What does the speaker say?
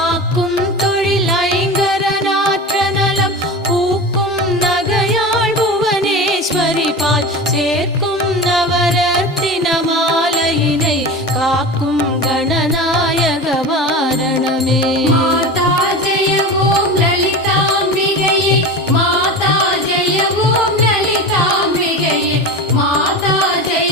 ஆக்கும் தொழில் ஐங்கரநாற்ற நலம் பூக்கும் நகையாள் புவனேஸ்வரி பால் சேர்க்கும் நவரத்தின மாலையினை காக்கும் கணநாயக வாரணமே.